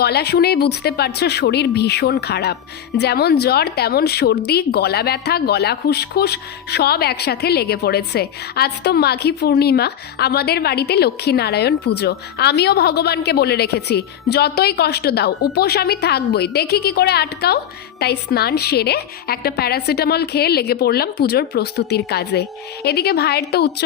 গলা শুনেই বুঝতে পারছো শরীর ভীষণ খারাপ। যেমন জ্বর তেমন সর্দি, গলা ব্যথা, গলা খুসখুস সব একসাথে লেগে পড়েছে। আজ তো মাঘী পূর্ণিমা, আমাদের বাড়িতে লক্ষ্মীনারায়ণ পুজো। আমিও ভগবানকে বলে রেখেছি, যতই কষ্ট দাও উপোস আমি থাকবই, দেখি কি করে আটকাও। তাই স্নান সেরে একটা প্যারাসিটামল খেয়ে লেগে পড়লাম পুজোর প্রস্তুতির কাজে। এদিকে ভাইয়ের তো উচ্চ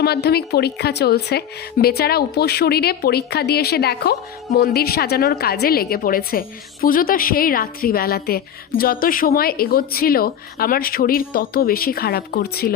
মাধ্যমিক পরীক্ষা চলছে। বেচারা উপোস শরীরে পরীক্ষা দিয়ে এসে দেখো মন্দির সাজানোর কাজে লেগে পড়েছে। পুজো তো সেই রাত্রিবেলাতে। যত সময় এগোচ্ছিল আমার শরীর তত বেশি খারাপ করছিল।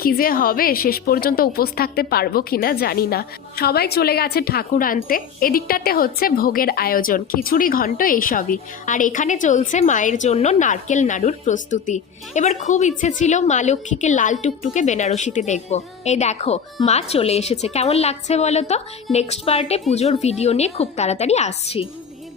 কি যে হবে, শেষ পর্যন্ত উপোস থাকতে পারবো কিনা জানি না। সবাই চলে গেছে ঠাকুর আনতে। এদিকটাতে হচ্ছে ভোগের আয়োজন, খিচুড়ি ঘন্ট এইসবই। আর এখানে চলছে মায়ের জন্য নারকেল নাড়ুর প্রস্তুতি। এবার খুব ইচ্ছে ছিল মা লক্ষ্মীকে লাল টুকটুকে বেনারসিতে দেখবো। এই দেখো মা চলে এসেছে, কেমন লাগছে বলো তো? নেক্সট পার্টে পুজোর ভিডিও নিয়ে খুব তাড়াতাড়ি আসছি।